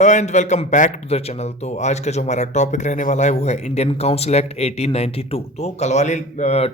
Hello and welcome back to the channel. तो आज का जो हमारा टॉपिक रहने वाला है वो है इंडियन काउंसिल एक्ट 1892। तो कल वाले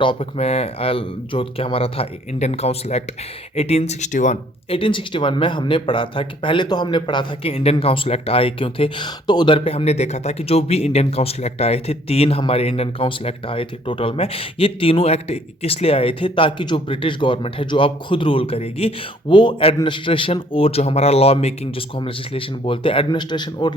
टॉपिक में जो कि हमारा था इंडियन काउंसिल एक्ट 1861। 1861 में हमने पढ़ा था कि पहले तो हमने पढ़ा था कि इंडियन काउंसिल एक्ट आए क्यों थे। तो उधर पे हमने देखा था कि जो भी इंडियन काउंसिल एक्ट आए थे, तीन हमारे इंडियन काउंसिल एक्ट आए थे टोटल में। ये तीनों एक्ट किस लिए आए थे? ताकि जो ब्रिटिश गवर्नमेंट है जो अब खुद रूल करेगी, वो एडमिनिस्ट्रेशन और जो हमारा लॉ मेकिंग जिसको हम लेजिस्लेशन बोलते हैं, एडमिनिस्ट्रेशन और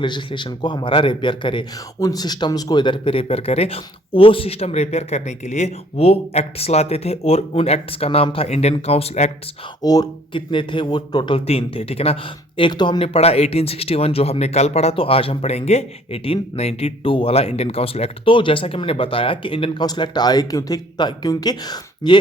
लेजिस्लेशन को हमारा रिपेयर करे, उन सिस्टम्स को इधर पे रिपेयर करे। वो सिस्टम रिपेयर करने के लिए वो एक्ट्स लाते थे और उन एक्ट्स का नाम था इंडियन काउंसिल एक्ट्स। और कितने थे? वो टोटल तीन थे, ठीक है ना। एक तो हमने पढ़ा 1861 जो हमने कल पढ़ा, तो आज हम पढ़ेंगे 1892 वाला इंडियन काउंसिल एक्ट। तो जैसा कि मैंने बताया कि इंडियन काउंसिल एक्ट आए क्यों थे, क्योंकि ये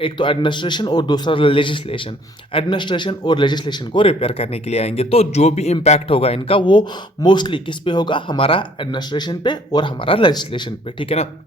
एक तो एडमिनिस्ट्रेशन और दूसरा लेजिस्लेशन, एडमिनिस्ट्रेशन और लेजिस्लेशन को रिपेयर करने के लिए आएंगे। तो जो भी इम्पैक्ट होगा इनका वो मोस्टली किस पे होगा? हमारा एडमिनिस्ट्रेशन पे और हमारा लेजिस्लेशन पे, ठीक है ना।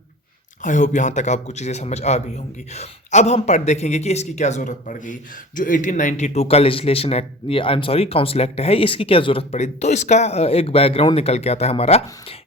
आई होप यहाँ तक आपको चीज़ें समझ आ गई होंगी। अब हम पढ़ देखेंगे कि इसकी क्या ज़रूरत पड़ गई। जो 1892 का लेजिस्लेशन एक्ट, ये आई एम सॉरी काउंसिल एक्ट है, इसकी क्या ज़रूरत पड़ी? तो इसका एक बैकग्राउंड निकल के आता है हमारा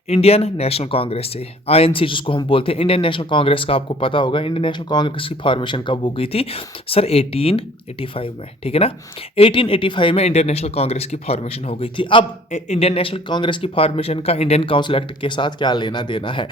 इंडियन नेशनल कांग्रेस से, आईएनसी जिसको हम बोलते हैं। इंडियन नेशनल कांग्रेस का आपको पता होगा, इंडियन नेशनल कांग्रेस की फॉर्मेशन कब हो गई थी सर? 1885 में, ठीक है ना। 1885 में इंडियन नेशनल कांग्रेस की फॉर्मेशन हो गई थी। अब इंडियन नेशनल कांग्रेस की फॉर्मेशन का इंडियन काउंसिल एक्ट के साथ क्या लेना देना है?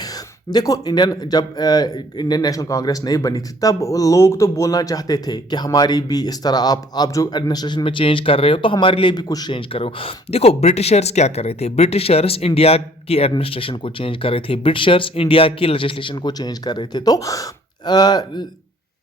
देखो, जब इंडियन नेशनल कांग्रेस नहीं बनी थी तब लोग तो बोलना चाहते थे कि हमारी भी इस तरह आप जो एडमिनिस्ट्रेशन में चेंज कर रहे हो तो हमारे लिए भी कुछ चेंज करो। देखो, ब्रिटिशर्स क्या कर रहे थे? ब्रिटिशर्स इंडिया की एडमिनिस्ट्रेशन को चेंज कर रहे थे, ब्रिटिशर्स इंडिया की लेजिस्लेशन को चेंज कर रहे थे। तो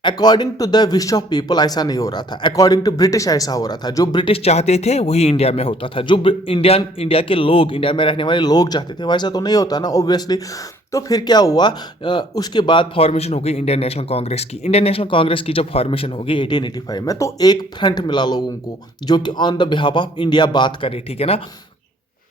according to the wish of people ऐसा नहीं हो रहा था, अकॉर्डिंग टू ब्रिटिश ऐसा हो रहा था। जो ब्रिटिश चाहते थे वही इंडिया में होता था, जो इंडिया के लोग, इंडिया में रहने वाले लोग चाहते थे वैसा तो नहीं होता ना, ऑब्वियसली। तो फिर क्या हुआ? उसके बाद फॉर्मेशन हो गई इंडियन नेशनल कांग्रेस की। इंडियन नेशनल कांग्रेस की जब फॉर्मेशन होगी 1885 में, तो एक फ्रंट मिला लोगों को जो कि on the behalf of India बात करे, ठीक है ना।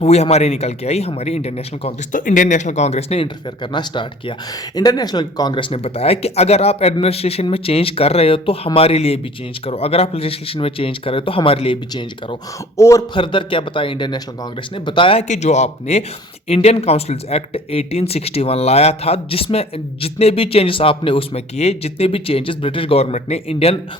वही हमारे निकल के आई हमारी इंडियन नेशनल कांग्रेस। तो इंडियन नेशनल कांग्रेस ने इंटरफेयर करना स्टार्ट किया। इंडियन नेशनल कांग्रेस ने बताया कि अगर आप एडमिनिस्ट्रेशन में चेंज कर रहे हो तो हमारे लिए भी चेंज करो, अगर आप लेजिस्लेशन में चेंज कर रहे हो तो हमारे लिए भी चेंज करो। और फर्दर क्या बताया इंडियन नेशनल कांग्रेस ने? बताया कि जो आपने इंडियन काउंसिल एक्ट 1861 लाया था, जिसमें जितने भी चेंजेस आपने उसमें किए, जितने भी चेंजेस ब्रिटिश गवर्नमेंट ने इंडियन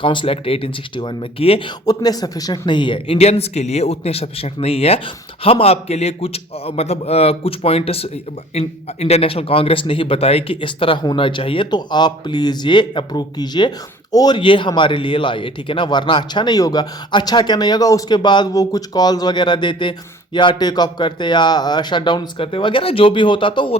काउंसिल एक्ट 1861 में किए, उतने सफिशेंट नहीं है इंडियंस के लिए, उतने सफिशेंट नहीं है। हम आपके लिए कुछ कुछ पॉइंट्स इंडियन नेशनल कांग्रेस ने ही बताए कि इस तरह होना चाहिए, तो आप प्लीज़ ये अप्रूव कीजिए और ये हमारे लिए लाइए, ठीक है ना। वरना अच्छा नहीं होगा। अच्छा क्या नहीं होगा? उसके बाद वो कुछ कॉल्स वगैरह देते या टेक ऑफ करते या शट डाउन करते वगैरह, जो भी होता तो वो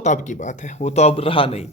तब की बात है, वो तो अब रहा नहीं।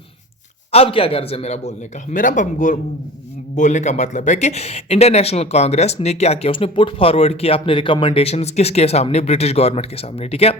अब क्या गर्ज है मेरा बोलने का? बोलने का मतलब है कि इंडियन नेशनल कांग्रेस ने क्या किया, उसने पुट फॉरवर्ड किया अपने रिकमेंडेशंस किसके सामने? ब्रिटिश गवर्नमेंट के सामने, ठीक है।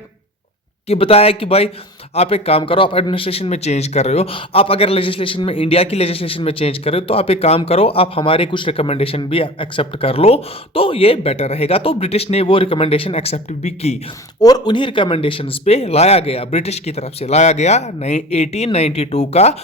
कि बताया कि भाई आप एक काम करो, आप एडमिनिस्ट्रेशन में चेंज कर रहे हो, आप अगर लेजिस्लेशन में इंडिया की लेजिस्लेशन में चेंज कर रहे हो तो आप एक काम करो, आप हमारे कुछ रिकमेंडेशन भी एक्सेप्ट कर लो, तो ये बेटर रहेगा। तो ब्रिटिश ने वो रिकमेंडेशन एक्सेप्ट भी की और उन्हीं रिकमेंडेशंस पे लाया गया, ब्रिटिश की तरफ से लाया गया 1892 का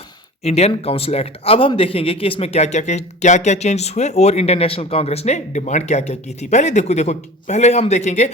इंडियन काउंसिल एक्ट। अब हम देखेंगे कि इसमें क्या क्या चेंजेस हुए और इंडियन नेशनल कांग्रेस ने डिमांड क्या क्या की थी। पहले देखो पहले हम देखेंगे,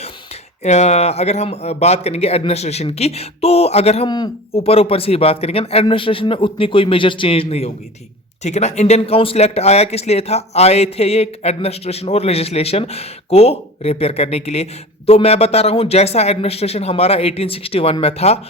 अगर हम बात करेंगे एडमिनिस्ट्रेशन की, तो अगर हम ऊपर ऊपर से ही बात करेंगे, एडमिनिस्ट्रेशन में उतनी कोई मेजर चेंज नहीं होगी थी, ठीक है ना। इंडियन काउंसिल एक्ट आया किस लिए था? आए थे ये एडमिनिस्ट्रेशन और लेजिस्लेशन को रिपेयर करने के लिए। तो मैं बता रहा हूं, जैसा एडमिनिस्ट्रेशन हमारा 1861 में था,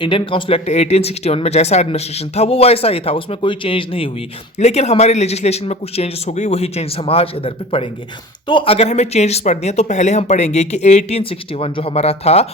इंडियन काउंसिल एक्ट 1861 में जैसा एडमिनिस्ट्रेशन था वो वैसा ही था, उसमें कोई चेंज नहीं हुई। लेकिन हमारे लेजिस्लेशन में कुछ चेंजेस हो गई, वही चेंजेस हम आज इधर पे पढ़ेंगे। तो अगर हमें चेंजेस पढ़नी है तो पहले हम पढ़ेंगे कि 1861 जो हमारा था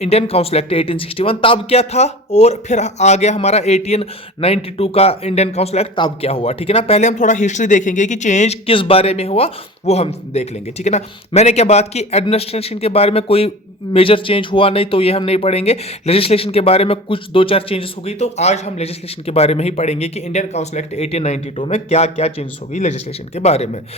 इंडियन काउंसिल एक्ट 1861, तब क्या था, और फिर आ गया हमारा 1892 का इंडियन काउंसिल एक्ट, तब क्या हुआ, ठीक है ना। पहले हम थोड़ा हिस्ट्री देखेंगे कि चेंज किस बारे में हुआ, वो हम देख लेंगे, ठीक है ना। मैंने क्या बात की? एडमिनिस्ट्रेशन के बारे में कोई मेजर चेंज हुआ नहीं, तो ये हम नहीं पढ़ेंगे। लेजिस्लेशन के बारे में कुछ दो चार चेंजेस हो गई, तो आज हम लेजिस्लेशन के बारे में ही पढ़ेंगे कि इंडियन काउंसिल एक्ट 1892 में क्या क्या चेंजेस हो गई लेजिस्लेशन के बारे में,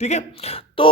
ठीक है। तो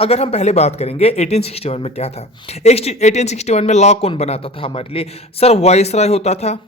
अगर हम पहले बात करेंगे 1861 में क्या था। 1861 में लॉ कौन बनाता था हमारे लिए? सर, वाइसराय होता था।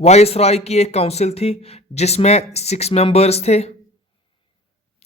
वाइसराय की एक काउंसिल थी जिसमें 6 मेंबर्स थे,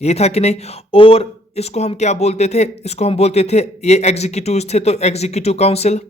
ये था कि नहीं। और इसको हम क्या बोलते थे, इसको हम बोलते थे, ये एग्जीक्यूटिव थे तो एग्जीक्यूटिव काउंसिल,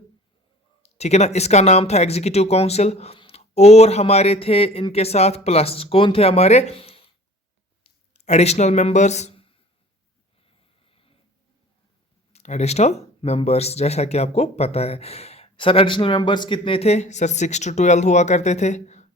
ठीक है ना, इसका नाम था एग्जीक्यूटिव काउंसिल। और हमारे थे इनके साथ प्लस कौन थे हमारे एडिशनल मेंबर्स, एडिशनल मेंबर्स जैसा कि आपको पता है। सर एडिशनल मेंबर्स कितने थे सर, 6 to 12 हुआ करते थे,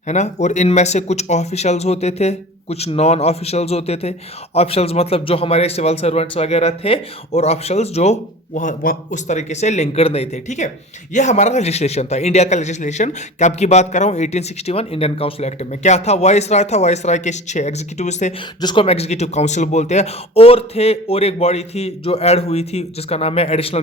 है ना। और इनमें से कुछ ऑफिशियल्स होते थे, कुछ नॉन ऑफिशियल्स होते थे। ऑफिशियल्स मतलब जो हमारे सिविल सर्वेंट्स वगैरह थे, और ऑफिशियल्स जो वहाँ उस तरीके से लिंक्ड नहीं थे, ठीक है। ये हमारा लेजिस्लेशन था, इंडिया का लेजिस्लेशन। कब की बात कर रहा हूँ, 1861 इंडियन काउंसिल एक्ट में क्या था, वाइसराय था, वाइसराय के 6 एग्जीक्यूटिव्स थे जिसको हम एग्जीक्यूटिव काउंसिल बोलते हैं, और थे और एक बॉडी थी जो ऐड हुई थी जिसका नाम है एडिशनल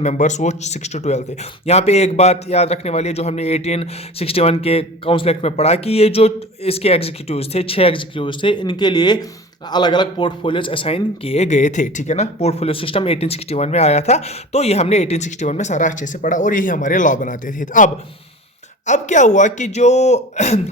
मेंबर्स, वो 6 to 12 थे। यहाँ पे एक बात याद रखने वाली है जो हमने 1861 के काउंसिल एक्ट में पढ़ा कि ये जो इसके एग्जीक्यूटिव्स थे, 6 एग्जीक्यूटिव्स थे, इनके लिए अलग अलग पोर्टफोलियोज असाइन किए गए थे, ठीक है ना। पोर्टफोलियो सिस्टम 1861 में आया था, तो ये हमने 1861 में सारा अच्छे से पढ़ा और यही हमारे लॉ बनाते थे। अब क्या हुआ कि जो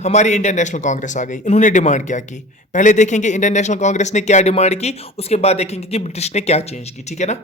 हमारी इंडियन नेशनल कांग्रेस आ गई, इन्होंने डिमांड क्या की, पहले देखेंगे इंडियन नेशनल कांग्रेस ने क्या डिमांड की, उसके बाद देखेंगे कि ब्रिटिश ने क्या चेंज की, ठीक है ना।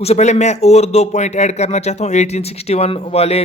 उससे पहले मैं और 2 पॉइंट ऐड करना चाहता हूँ 1861 वाले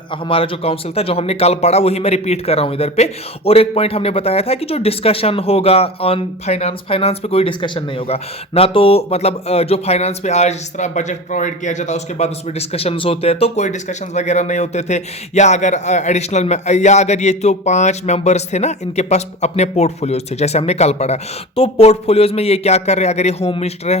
हमारा जो काउंसिल था जो हमने कल पढ़ा वही मैं रिपीट कर रहा हूँ इधर पे। और एक पॉइंट हमने बताया था कि जो डिस्कशन होगा ऑन फाइनेंस पे कोई डिस्कशन नहीं होगा ना, तो मतलब जो फाइनेंस पे आज जिस तरह बजट प्रोवाइड किया जाता है उसके बाद उसमें डिस्कशंस होते हैं, तो कोई डिस्कशंस वगैरह नहीं होते थे। या अगर एडिशनल या अगर ये जो 5 मेंबर्स थे ना, इनके पास अपने पोर्टफोलियोज थे जैसे हमने कल पढ़ा, तो पोर्टफोलियोज में ये क्या कर रहे हैं, अगर ये होम मिनिस्टर है,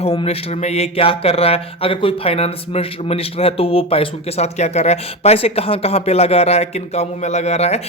होम मिनिस्टर में ये क्या कर रहा है, अगर कोई फाइनेंस मिनिस्टर है तो वो पैसों के साथ क्या कर रहा है, पैसे कहां कहां पे लगा रहा है, किन कामों में लगा रहा है,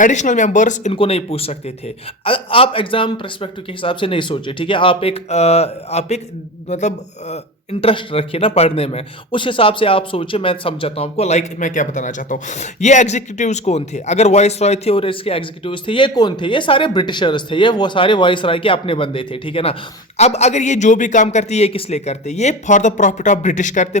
एडिशनल मेंबर्स इनको नहीं पूछ सकते थे। आप एग्जाम पर्सपेक्टिव के हिसाब से नहीं सोचे, ठीक है, आप एक मतलब इंटरेस्ट रखिए ना पढ़ने में, उस हिसाब से आप सोचिए, मैं समझाता हूँ आपको। मैं क्या बताना चाहता हूँ, ये एग्जीक्यूटिव्स कौन थे, अगर वॉइस रॉय थे और इसके एग्जीक्यूटिव्स थे, ये कौन थे, ये सारे ब्रिटिशर्स थे, ये वो सारे वॉइस रॉय के अपने बंदे थे, ठीक है ना। अब अगर ये जो भी काम करते ये किस लिए करते, ये for the profit of British करते,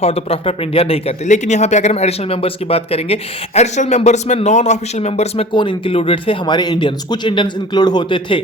for the profit of India नहीं करते। लेकिन यहाँ पे अगर हम एडिशनल मेंबर्स की बात करेंगे, एडिशनल मेंबर्स में नॉन ऑफिशियल मेंबर्स में कौन इंक्लूडेड थे, हमारे इंडियंस, कुछ इंडियंस इंक्लूड होते थे।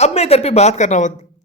अब मैं इधर पे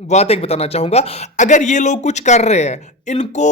बात एक बताना चाहूंगा, अगर ये लोग कुछ कर रहे हैं, इनको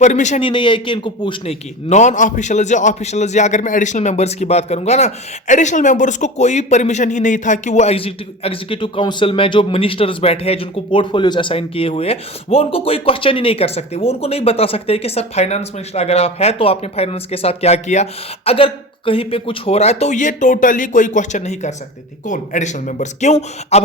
परमिशन ही नहीं है कि इनको पूछने की, नॉन ऑफिशियल्स या ऑफिशियल्स, या अगर मैं एडिशनल मेंबर्स की बात करूंगा ना, एडिशनल मेंबर्स को कोई परमिशन ही नहीं था कि वो एग्जीक्यूटिव काउंसिल में जो मिनिस्टर्स बैठे हैं जिनको पोर्टफोलियोज असाइन किए हुए हैं, वो उनको कोई क्वेश्चन ही नहीं कर सकते, वो उनको नहीं बता सकते कि सर फाइनेंस मिनिस्टर अगर आप है तो आपने फाइनेंस के साथ क्या किया, अगर कहीं पे कुछ हो रहा है तो ये टोटली कोई क्वेश्चन नहीं कर सकते थे, कौन, एडिशनल मेंबर्स। क्यों, अब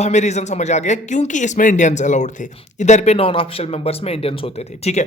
हमें रीजन समझ आ गया, क्योंकि इसमें इंडियंस अलाउड थे, इधर पे नॉन ऑफिशियल मेंबर्स में इंडियंस होते थे, ठीक है।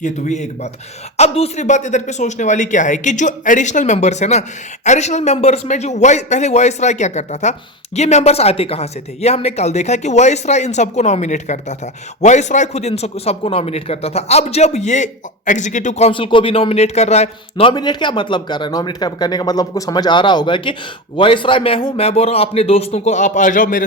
ये तो भी एक बात। अब दूसरी बात इधर पे सोचने वाली क्या है कि जो एडिशनल मेंबर्स है ना, एडिशनल मेंबर्स में जो पहले वॉइसराय क्या करता था, ये मेंबर्स आते कहां से थे, ये हमने कल देखा कि वॉइसराय इन सबको नॉमिनेट करता था, वॉइसराय खुद इन सबको नॉमिनेट करता था। अब जब ये एग्जीक्यूटिव काउंसिल को भी नॉमिनेट कर रहा है, नॉमिनेट क्या मतलब कर रहा है, नॉमिनेट करने का मतलब आपको समझ आ रहा होगा कि वॉइसराय मैं हूं, मैं बोल रहा हूं अपने दोस्तों को आप आ जाओ मेरे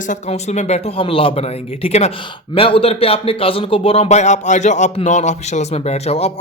साथ काउंसिल में बैठो, हम लॉ बनाएंगे, ठीक है ना। मैं उधर पे अपने कजन को बोल रहा हूं भाई आप आ जाओ, आप नॉन ऑफिशियल्स में बैठ जाओ, आप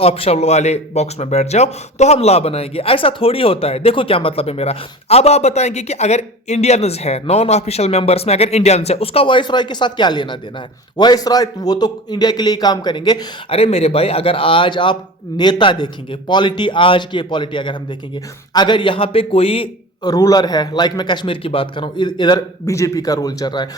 ऑफिशियल वाले बॉक्स में बैठ जाओ, तो हम लॉ बनाएंगे। ऐसा थोड़ी होता है, देखो क्या मतलब है मेरा। अब आप बताएंगे कि अगर इंडियंस है नॉन ऑफिशियल मेंबर्स में, अगर इंडियंस है, उसका वॉइसरॉय के साथ क्या लेना देना है, वॉइसरॉय वो तो इंडिया के लिए काम करेंगे। अरे मेरे भाई, अगर आज आप नेता देखेंगे, पॉलिटी, आज की पॉलिटी अगर हम देखेंगे, अगर यहां पे कोई रूलर है, लाइक मैं कश्मीर की बात कर रहा हूं, इधर बीजेपी का रूल चल रहा है,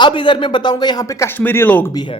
अब इधर मैं बताऊंगा यहां पे कश्मीरी लोग भी है,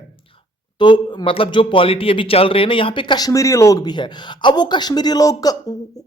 तो मतलब जो पॉलिटी अभी चल रही है ना, यहाँ पे कश्मीरी लोग भी है। अब वो कश्मीरी लोग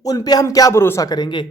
उन पे हम क्या भरोसा करेंगे,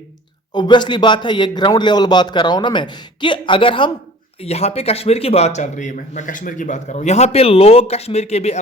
ऑब्वियसली बात है, ये ग्राउंड लेवल बात कर रहा हूं ना मैं, कि अगर हम यहाँ पे कश्मीर की बात चल रही है, मैं कश्मीर की बात कर रहा हूं, यहाँ पे लोग कश्मीर के भी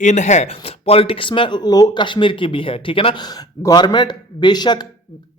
इन है, पॉलिटिक्स में लोग कश्मीर की भी है, ठीक है ना। गवर्नमेंट बेशक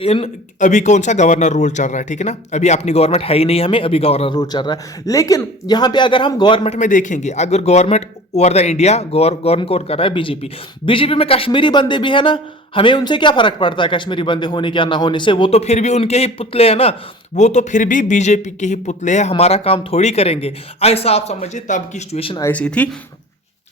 इन अभी कौन सा गवर्नर रूल चल रहा है, ठीक है ना, अभी अपनी गवर्नमेंट है ही नहीं हमें, अभी गवर्नर रूल चल रहा है। लेकिन यहां पे अगर हम गवर्नमेंट में देखेंगे, अगर government over the India government कर रहा है बीजेपी में कश्मीरी बंदे भी है ना, हमें उनसे क्या फर्क पड़ता है कश्मीरी बंदे होने क्या ना होने से, वो तो फिर भी उनके ही पुतले हैं ना, वो तो फिर भी बीजेपी के ही पुतले हैं, हमारा काम थोड़ी करेंगे। ऐसा आप समझिए, तब की सिचुएशन ऐसी थी।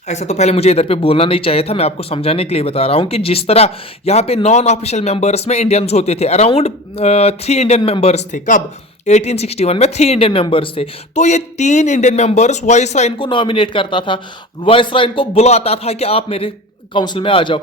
ऐसा तो पहले मुझे इधर पे बोलना नहीं चाहिए था, मैं आपको समझाने के लिए बता रहा हूं कि जिस तरह यहाँ पे नॉन ऑफिशियल मेंबर्स में इंडियंस होते थे, अराउंड 3 इंडियन मेंबर्स थे। कब, 1861 में 3 इंडियन मेंबर्स थे। तो ये 3 इंडियन मेंबर्स वाइसराय इनको नॉमिनेट करता था, वाइसराय इनको बुलाता था कि आप मेरे काउंसिल में आ जाओ।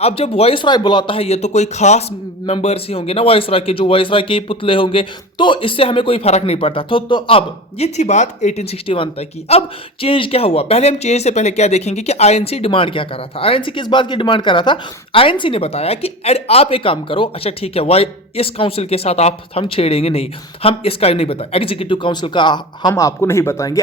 अब जब वाइसराय बुलाता है, ये तो कोई खास मेंबर्स ही होंगे ना वाइसराय के, जो वाइसराय के पुतले होंगे, तो इससे हमें कोई फर्क नहीं पड़ता। तो अब ये थी बात 1861 तक की। अब चेंज क्या हुआ, पहले हम चेंज से पहले क्या देखेंगे कि आईएनसी डिमांड क्या कर रहा था। आईएनसी किस बात की डिमांड कर रहा था? आईएनसी ने बताया कि आप एक काम करो, अच्छा ठीक है, वाई इस काउंसिल के साथ हम छेड़ेंगे नहीं, हम इसका नहीं बताएं, एग्जीक्यूटिव काउंसिल का हम आपको नहीं बताएंगे,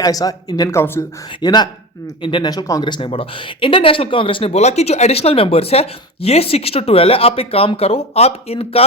ऐसा इंडियन काउंसिल, ये ना इंडियन नेशनल कांग्रेस ने बोला। इंडियन नेशनल कांग्रेस ने बोला कि जो एडिशनल मेंबर्स है ये 6 to 12 है, आप एक काम करो, आप इनका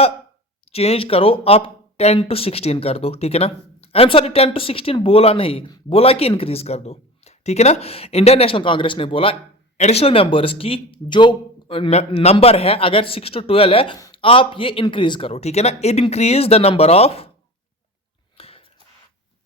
चेंज करो, आप 10 to 16 कर दो, ठीक है ना। आई एम सॉरी, 10 to 16 बोला नहीं, बोला कि इंक्रीज कर दो, ठीक है ना। इंडियन नेशनल कांग्रेस ने बोला एडिशनल मेंबर्स की जो नंबर है अगर 6 to 12 है, आप ये इंक्रीज करो, ठीक है ना। Increase the number of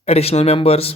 additional members.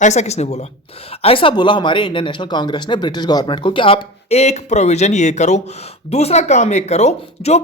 ऐसा किसने बोला? ऐसा बोला हमारे इंडियन नेशनल कांग्रेस ने ब्रिटिश गवर्नमेंट को कि आप एक प्रोविजन ये करो, दूसरा काम एक करो, जो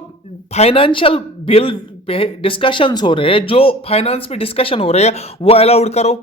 फाइनेंशियल बिल पे डिस्कशंस हो रहे हैं, जो फाइनेंस पे डिस्कशन हो रहे हैं, वो अलाउड करो।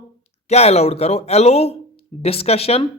क्या अलाउड करो? Allow discussion,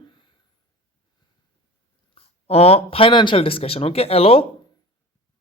financial discussion, okay, allow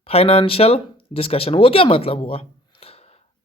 financial discussion. वो क्या मतलब हुआ?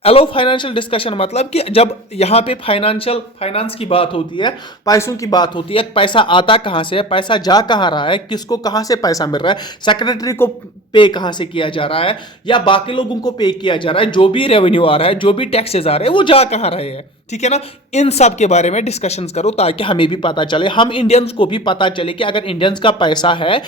एलो फाइनेंशियल डिस्कशन मतलब कि जब यहाँ पे फाइनेंस की बात होती है, पैसों की बात होती है, पैसा आता कहाँ से है, पैसा जा कहाँ रहा है, किसको कहाँ से पैसा मिल रहा है, सेक्रेटरी को पे कहाँ से किया जा रहा है या बाकी लोगों को पे किया जा रहा है, जो भी रेवेन्यू आ रहा है, जो भी टैक्सेस आ रहे हैं, वो जा कहाँ रहे हैं, ठीक है ना। इन सब के बारे में डिस्कशंस करो ताकि हमें भी पता चले, हम इंडियंस को भी पता चले कि अगर इंडियंस का पैसा है,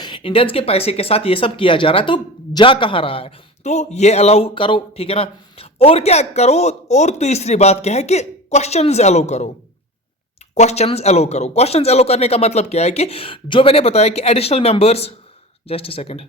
इंडियंस के पैसे के साथ ये सब किया जा रहा है, तो जा कहाँ रहा है, तो ये अलाउ करो, ठीक है ना। और क्या करो? और तीसरी बात क्या है कि क्वेश्चंस अलो करो। क्वेश्चंस अलो करो, क्वेश्चंस अलो करने का मतलब क्या है कि जो मैंने बताया कि additional members, just a second,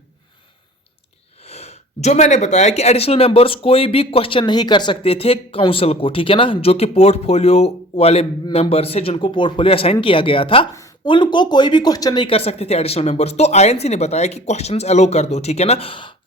जो मैंने बताया कि एडिशनल मेंबर्स कोई भी क्वेश्चन नहीं कर सकते थे काउंसिल को, ठीक है ना। जो कि पोर्टफोलियो वाले मेंबर्स है, जिनको पोर्टफोलियो असाइन किया गया था, उनको कोई भी क्वेश्चन नहीं कर सकते थे एडिशनल मेंबर्स। तो आईएनसी ने बताया कि क्वेश्चंस अलो कर दो, ठीक है ना।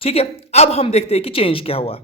ठीक है, अब हम देखते हैं कि चेंज क्या हुआ।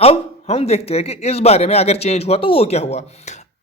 अब हम देखते हैं कि इस बारे में अगर चेंज हुआ तो वो क्या हुआ।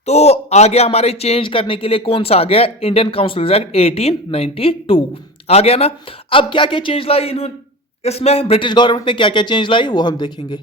तो आ गया हमारे चेंज करने के लिए कौन सा आ गया? इंडियन काउंसिल एक्ट 1892 आ गया ना। अब क्या क्या चेंज लाई इन्होंने इसमें, ब्रिटिश गवर्नमेंट ने क्या क्या चेंज लाई वो हम देखेंगे।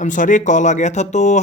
हम सॉरी, एक कॉल आ गया था, तो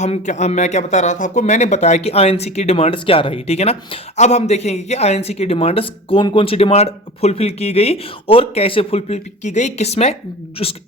मैं क्या बता रहा था आपको, मैंने बताया कि आईएनसी की डिमांड्स क्या रही, ठीक है ना। अब हम देखेंगे कि आईएनसी की डिमांड्स कौन कौन सी डिमांड फुलफिल की गई और कैसे फुलफिल की गई, किसमें।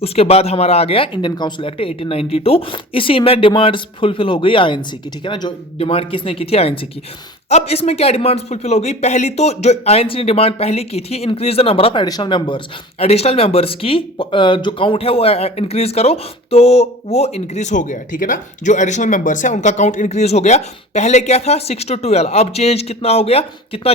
उसके बाद हमारा आ गया इंडियन काउंसिल एक्ट 1892, इसी में डिमांड्स फुलफिल हो गई आईएनसी की, ठीक है ना। जो डिमांड किसने की थी? आईएनसी की। अब इसमें क्या डिमांड्स फुलफिल हो गई? पहली तो जो आईएनसी ने डिमांड पहली की थी, increase the number of additional members. Additional members की जो काउंट है वो इंक्रीज करो, तो वो इंक्रीज हो गया, ठीक है ना। जो एडिशनल मेंबर्स है उनका काउंट इंक्रीज हो गया। पहले क्या था? 6 to 12, अब चेंज कितना हो गया? कितना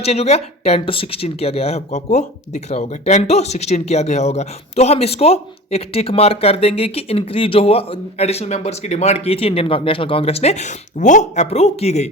चेंज हो गया? 10 to 16 किया गया है। आपको दिख रहा होगा 10 to 16 किया गया होगा। तो हम इसको एक टिक मार्क कर देंगे कि इंक्रीज जो हुआ, एडिशनल मेंबर्स की डिमांड की थी इंडियन नेशनल कांग्रेस ने, वो अप्रूव की गई।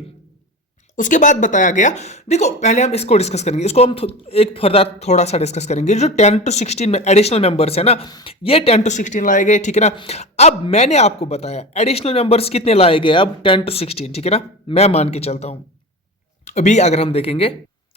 उसके बाद बताया गया, देखो पहले हम इसको डिस्कस करेंगे, इसको हम एक फर्दर थोड़ा सा डिस्कस करेंगे। जो 10 to 16 में एडिशनल मेंबर्स है ना, ये 10 to 16 लाए गए, ठीक है ना। अब मैंने आपको बताया एडिशनल मेंबर्स कितने लाए गए, अब 10 to 16, ठीक है ना। मैं मान के चलता हूं, अभी अगर हम देखेंगे,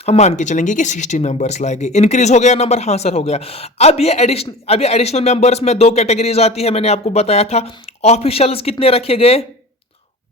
हम मान के चलेंगे कि 16 मेंबर्स लाए गए। इंक्रीज हो गया नंबर? हाँ सर, हो गया। अब ये एडिशनल मेंबर्स में 2 कैटेगरीज आती है, मैंने आपको बताया था। ऑफिशियल्स कितने रखे गए,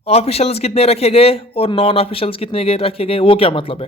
ऑफिशियल्स कितने रखे गए और नॉन ऑफिशियल्स कितने रखे गए। वो क्या मतलब है?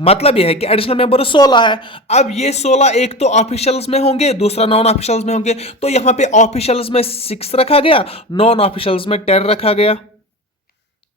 मतलब यह है कि एडिशनल मेंबर 16 है। अब ये 16 एक तो ऑफिशियल्स में होंगे, दूसरा नॉन ऑफिशियल्स में होंगे। तो यहां पे ऑफिशियल्स में 6 रखा गया, नॉन ऑफिशियल्स में 10 रखा गया।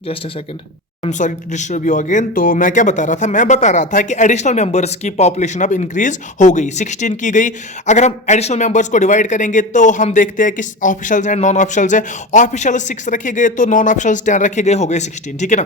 Just a second, I am sorry to disturb you again. तो मैं क्या बता रहा था? मैं बता रहा था कि एडिशनल मेंबर्स की पॉपुलेशन अब इंक्रीज हो गई, 16 की गई। अगर हम एडिशनल मेंबर्स को डिवाइड करेंगे तो हम देखते हैं कि ऑफिशियल्स एंड नॉन ऑफिशियल्स है। ऑफिशियल्स 6 रखे गए तो नॉन ऑफिशियल्स 10 रखे गए, हो गए 16, ठीक है ना।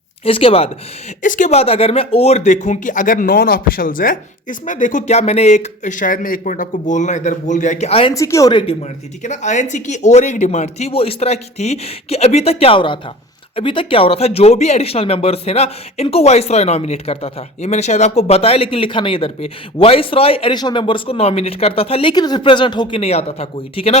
इसके बाद अगर मैं और देखूं कि अगर नॉन ऑफिशियल्स है, इसमें देखो क्या मैंने शायद मैं एक पॉइंट आपको बोलना इधर भूल गया कि आईएनसी की और एक डिमांड थी, ठीक है ना। आईएनसी की और एक डिमांड थी, वो इस तरह की थी कि अभी तक क्या हो रहा था, अभी तक क्या हो रहा था, जो भी एडिशनल मेंबर्स थे ना, इनको वाइस रॉय नॉमिनेट करता था। ये मैंने शायद आपको बताया लेकिन लिखा नहीं इधर पे। वाइस रॉय एडिशनल मेंबर्स को नॉमिनेट करता था लेकिन रिप्रेजेंट होके नहीं आता था कोई, ठीक है ना।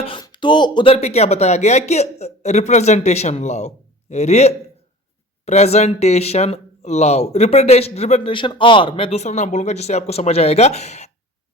तो उधर पे क्या बताया गया कि रिप्रेजेंटेशन लाओ, रिप्रेजेंटेशन लाओ, रिप्रेजेंटेशन, और मैं दूसरा नाम बोलूंगा जिससे आपको समझ आएगा,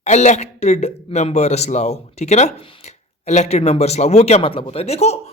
इलेक्टेड मेंबर्स लाओ, ठीक है ना। इलेक्टेड मेंबर्स लाओ, वो क्या मतलब होता है, देखो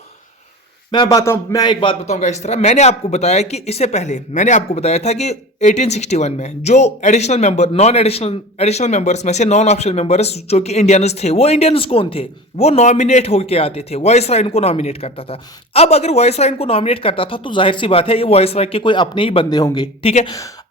मैं एक बात बताऊंगा इस तरह। मैंने आपको बताया कि इससे पहले मैंने आपको बताया था कि 1861 में जो additional member, non additional members में से नॉन ऑप्शनल मेंबर्स जो कि इंडियंस थे, वो इंडियंस कौन थे, वो नॉमिनेट होके आते थे, वॉइस रॉय इनको नॉमिनेट करता था। अब अगर वॉइस रॉय इनको नॉमिनेट करता था तो जाहिर सी बात है ये वॉइस रॉय के कोई अपने ही बंदे होंगे, ठीक है।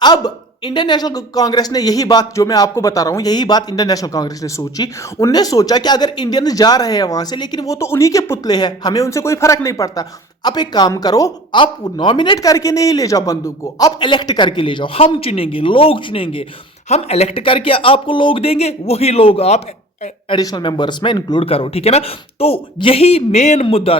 अब इंडियन नेशनल कांग्रेस ने यही बात जो मैं आपको बता रहा हूं, यही बात इंडियन नेशनल कांग्रेस ने सोची। उनने सोचा कि अगर इंडियन जा रहे हैं वहां से, लेकिन वो तो उन्हीं के पुतले हैं, हमें उनसे कोई फर्क नहीं पड़ता। आप एक काम करो, आप नॉमिनेट करके नहीं ले जाओ बंदूक को, आप इलेक्ट करके ले जाओ, हम चुनेंगे, लोग चुनेंगे, हम इलेक्ट करके आपको लोग देंगे, वही लोग आप एडिशनल मेंबर्स में इंक्लूड करो, ठीक है ना। तो यही मेन मुद्दा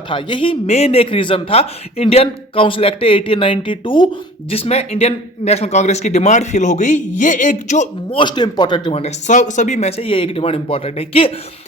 था, यही मेन एक रीजन था इंडियन काउंसिल एक्ट 1892, जिसमें इंडियन नेशनल कांग्रेस की डिमांड फिल हो गई। ये एक जो मोस्ट इंपॉर्टेंट डिमांड है, सभी में से ये एक डिमांड इंपॉर्टेंट है कि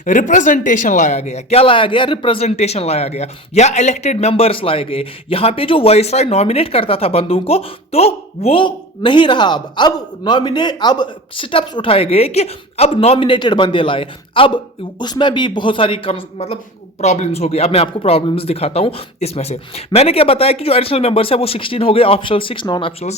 रिप्रेजेंटेशन लाया गया। क्या लाया गया, रिप्रेजेंटेशन लाया गया या इलेक्टेड मेंबर्स लाए गए। यहां पे जो वॉइस रॉय नॉमिनेट करता था बंदों को, तो वो नहीं रहा। अब नॉमिनेट, अब स्टेप्स उठाए गए कि अब नॉमिनेटेड बंदे लाए। अब उसमें भी बहुत सारी मतलब प्रॉब्लम्स हो गई। अब मैं आपको प्रॉब्लम्स दिखाता हूं। इसमें से मैंने क्या बताया कि जो एडिशनल मेंबर्स है वो 16 हो गए, ऑप्शनल 6, नॉन ऑप्शनल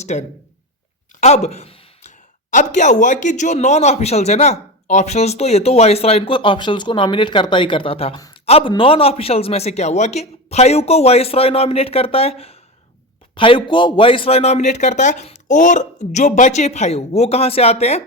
10। अब क्या हुआ कि जो नॉन ऑफिशियल्स है ना, ऑप्शनल्स तो ये तो वॉइस रॉय इनको ऑप्शनल्स को नॉमिनेट करता ही करता था। अब नॉन ऑफिशियल्स में से क्या हुआ कि 5 को वॉइस रॉय नॉमिनेट करता है, 5 को वॉइस रॉय नॉमिनेट करता है, और जो बचे 5 वो कहां से आते हैं।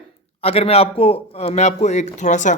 अगर मैं आपको एक थोड़ा सा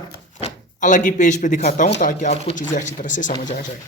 अलग ही पेज पे दिखाता हूं ताकि आपको चीजें अच्छी तरह से समझ आ जाए।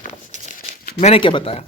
मैंने क्या बताया,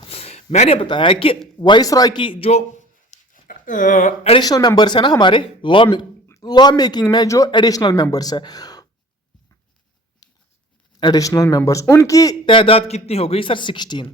मैंने बताया कि वॉइस रॉय की जो एडिशनल मेंबर्स है ना, हमारे लॉ मेकिंग में जो एडिशनल मेंबर्स है, एडिशनल मेंबर्स, उनकी तादाद कितनी हो गई सर, 16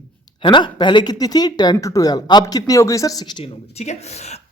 है ना। पहले कितनी थी, 10 to 12, अब कितनी हो गई सर, 16 हो गई, ठीक है।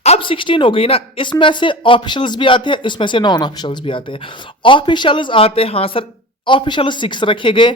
अब 16 हो गई ना, इसमें से ऑफिशियल्स भी आते हैं, इसमें से नॉन ऑफिशियल्स भी आते हैं। ऑफिशियल्स आते हैं, हाँ सर, ऑफिशियल्स 6 रखे गए।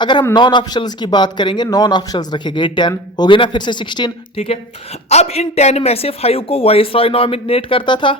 अगर हम नॉन ऑफिशियल्स की बात करेंगे, नॉन ऑफिशियल्स रखे गए 10, हो गए ना, फिर से 16, ठीक है। अब इन 10 में से 5 को वॉइस रॉय नॉमिनेट करता था,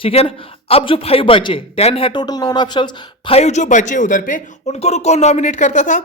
ठीक है ना। अब जो 5 बचे, 10 है टोटल नॉन ऑफिशियल्स, 5 जो बचे उधर पे, उनको कौन नॉमिनेट करता था,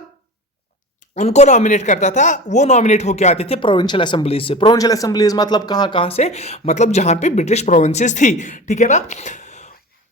उनको नॉमिनेट करता था, वो नॉमिनेट होके आते थे प्रोविंशियल असेंबलीज से। प्रोविंशियल असेंबलीज मतलब कहां कहां से, मतलब जहां पे ब्रिटिश प्रोविंसेस थी, ठीक है ना।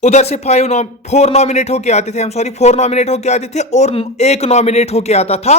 उधर से 4 नॉमिनेट होके आते थे, 4 नॉमिनेट होके आते थे, और एक नॉमिनेट होके आता था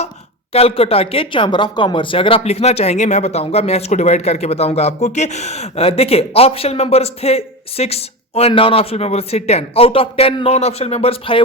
कलकत्ता के चैम्बर ऑफ कॉमर्स से। अगर आप लिखना चाहेंगे मैं बताऊंगा, मैं इसको डिवाइड करके बताऊंगा आपको कि देखिए, ऑप्शनल मेंबर्स थे 6 और नॉन ऑप्शनल मेंबर्स थे 10। Out of 10 non optional members 5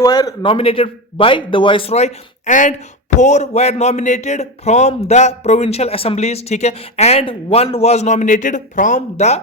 were nominated by the viceroy and 4 were nominated from the provincial assemblies, ठीक है, and 1 was nominated from the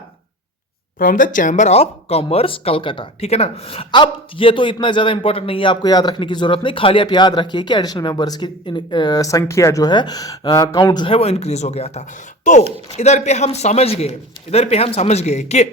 chamber of commerce Calcutta, ठीक है ना। अब ये तो इतना ज्यादा इंपॉर्टेंट नहीं है, आपको याद रखने की जरूरत नहीं, खाली आप याद रखिए कि एडिशनल मेंबर्स की संख्या जो है, काउंट जो है वो इंक्रीज हो गया था। तो इधर पे हम समझ गए कि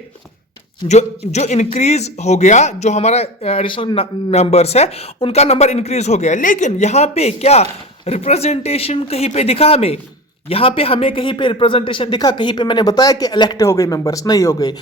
जो इंक्रीज हो गया, जो हमारा एडिशनल मेंबर्स है उनका नंबर इंक्रीज हो गया। लेकिन यहां पे क्या रिप्रेजेंटेशन कहीं पे दिखा हमें, यहां पे हमें कहीं पे रिप्रेजेंटेशन दिखा, कहीं पे मैंने बताया कि इलेक्ट हो गए मेंबर्स, नहीं हो गए,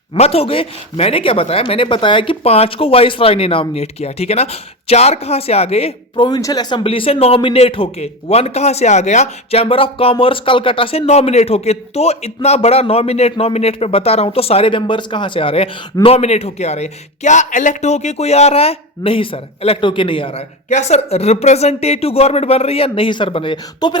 मत हो गए। मैंने क्या बताया, मैंने बताया कि 5 को वाइस रॉय ने नॉमिनेट किया, ठीक है ना। 4 कहां से आ गए, प्रोविंशियल असेंबली से नॉमिनेट होके। 1 कहां से आ गया, चैम्बर ऑफ कॉमर्स कलकत्ता से नॉमिनेट होके। तो इतना बड़ा नॉमिनेट पे बता रहा हूं, तो सारे मेंबर्स कहां से आ रहे हैं, नॉमिनेट होके आ रहे हैं। क्या इलेक्ट होके कोई आ रहा है, नहीं सर, इलेक्ट होके नहीं आ रहा है। क्या सर रिप्रेजेंटेटिव गवर्नमेंट बन रही है, नहीं सर बन रही है। तो फिर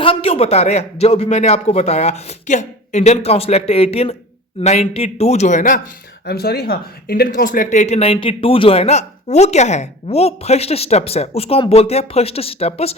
हम क्यों बता रहे हैं, जो अभी मैंने आपको बताया कि इंडियन काउंसिल एक्ट 1892 जो है ना, आई एम सॉरी, हाँ, इंडियन काउंसिल एक्ट 1892 जो है ना, वो क्या है, वो फर्स्ट स्टेप्स है, उसको हम बोलते हैं first steps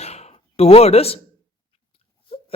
towards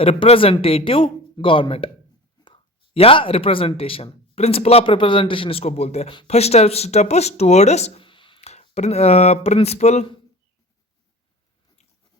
representative government या रिप्रेजेंटेशन, प्रिंसिपल ऑफ रिप्रेजेंटेशन इसको बोलते हैं। First steps towards principle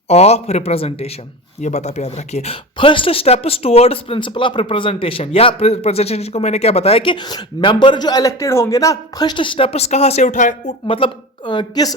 of representation, ये बात आप याद रखिए। First steps towards principle of representation, या रिप्रेजेंटेशन को मैंने क्या बताया कि मेंबर जो इलेक्टेड होंगे ना, फर्स्ट स्टेप्स कहां से मतलब किस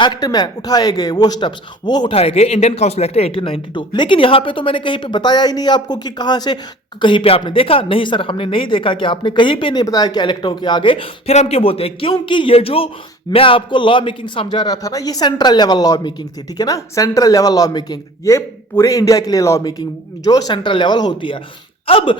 एक्ट में उठाए गए वो स्टेप्स, वो उठाए गए इंडियन काउंसिल एक्ट 1892। लेकिन यहां पे तो मैंने कहीं पे बताया ही नहीं आपको कि कहां से, कहीं पे आपने देखा नहीं सर, हमने नहीं देखा कि आपने कहीं पे नहीं बताया कि इलेक्ट होके आगे। फिर हम क्यों बोलते हैं, क्योंकि ये जो मैं आपको लॉ मेकिंग समझा रहा था ना, ये सेंट्रल लेवल लॉ मेकिंग थी, ठीक है ना, सेंट्रल लेवल लॉ मेकिंग, ये पूरे इंडिया के लिए लॉ मेकिंग जो सेंट्रल लेवल होती है। अब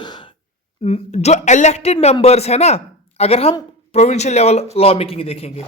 जो इलेक्टेड मेंबर्स है ना, अगर हम प्रोविंशियल लेवल लॉ मेकिंग देखेंगे,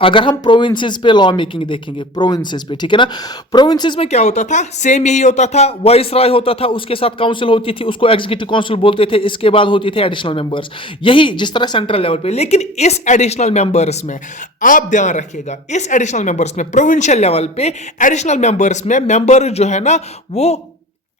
अगर हम प्रोविंसेस पे लॉ मेकिंग देखेंगे, प्रोविंसेस पे, ठीक है ना, प्रोविंसेस में क्या होता था, सेम यही होता था, वाइस रॉय होता था, उसके साथ काउंसिल होती थी, उसको एग्जीक्यूटिव काउंसिल बोलते थे, इसके बाद होती थे एडिशनल मेंबर्स, यही जिस तरह सेंट्रल लेवल पे। लेकिन इस एडिशनल मेंबर्स में आप ध्यान रखिएगा, इस एडिशनल मेंबर्स में, प्रोविंशियल लेवल पे एडिशनल मेंबर्स में मेंबर जो है ना वो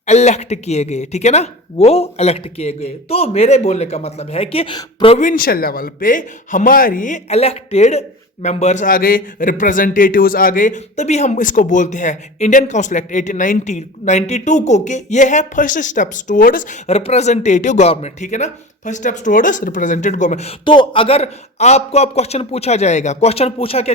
इलेक्ट किए गए, ठीक है ना, वो इलेक्ट किए गए। तो मेरे बोलने का मतलब है कि प्रोविंशियल लेवल पे हमारी इलेक्टेड मेंबर्स आ गए, रिप्रेजेंटेटिव्स आ गए, तभी हम इसको बोलते हैं इंडियन काउंसिल एक्ट 1892 को कि ये है first steps towards representative government, ठीक है ना, first steps towards representative government. तो अगर आपको अब क्वेश्चन पूछा जाएगा, क्वेश्चन पूछा क्या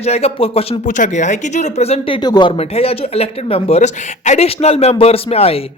जाएगा, क्वेश्चन पूछा गया है कि जो रिप्रेजेंटेटिव गवर्नमेंट है या जो इलेक्टेड मेंबर्स एडिशनल मेंबर्स में आए,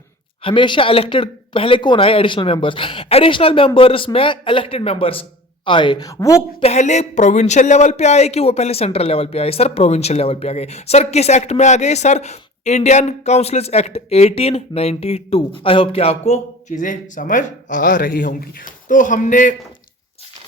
हमेशा इलेक्टेड पहले कौन आए, एडिशनल मेंबर्स, एडिशनल मेंबर्स में इलेक्टेड मेंबर्स आए, वो पहले प्रोविंशियल लेवल पे आए कि वो पहले सेंट्रल लेवल पे आए, सर प्रोविंशियल लेवल पे आ गए। सर किस एक्ट में आ गए, sir Indian council act 1892। I hope कि आपको चीजें समझ आ रही होंगी। तो हम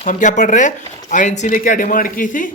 क्या पढ़ रहे हैं, आईएनसी ने क्या डिमांड की थी,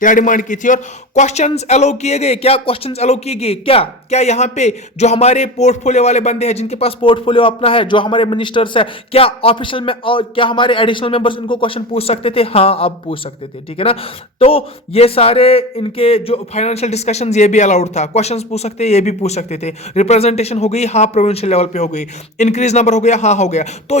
क्या डिमांड की थी, और क्वेश्चंस अलो किए गए, क्या क्वेश्चंस अलो किए गए, क्या क्या यहाँ पे जो हमारे पोर्टफोलियो वाले बंदे हैं, जिनके पास पोर्टफोलियो अपना है, जो हमारे मिनिस्टर्स है, क्या ऑफिशियल में, और क्या हमारे एडिशनल मेंबर्स इनको क्वेश्चन पूछ सकते थे, हाँ अब पूछ सकते थे, ठीक है ना। तो ये सारे इनके जो फाइनेंशियल डिस्कशंस, ये भी अलाउड था, क्वेश्चंस पूछ सकते, ये भी पूछ सकते थे। रिप्रेजेंटेशन हो गई, हाँ प्रोविंशियल लेवल पे हो गई। इंक्रीज नंबर हो गया, हाँ हो गया। तो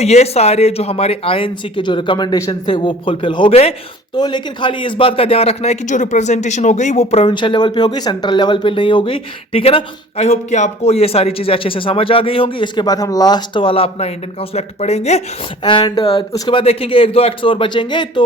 ये सारे जो हमारे आईएनसी के जो रिकमेंडेशन थे वो फुलफिल हो गए। तो लेकिन खाली इस बात का ध्यान रखना है कि जो रिप्रेजेंटेशन हो गई वो प्रोविंशियल लेवल पे हो गई, सेंट्रल लेवल पे नहीं हो गई, ठीक है ना। आई होप कि आपको ये सारी चीजें अच्छे से समझ आ गई होंगी। इसके बाद हम लास्ट वाला अपना इंडियन काउंसिल एक्ट पढ़ेंगे एंड उसके बाद देखेंगे एक दो एक्ट्स और बचेंगे। तो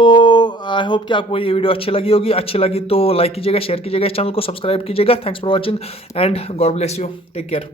आई होप कि आपको ये वीडियो अच्छी लगी होगी, अच्छी लगी तो लाइक कीजिएगा, शेयर कीजिएगा, इस चैनल को सब्सक्राइब कीजिएगा। Thanks for watching and God bless you, take care.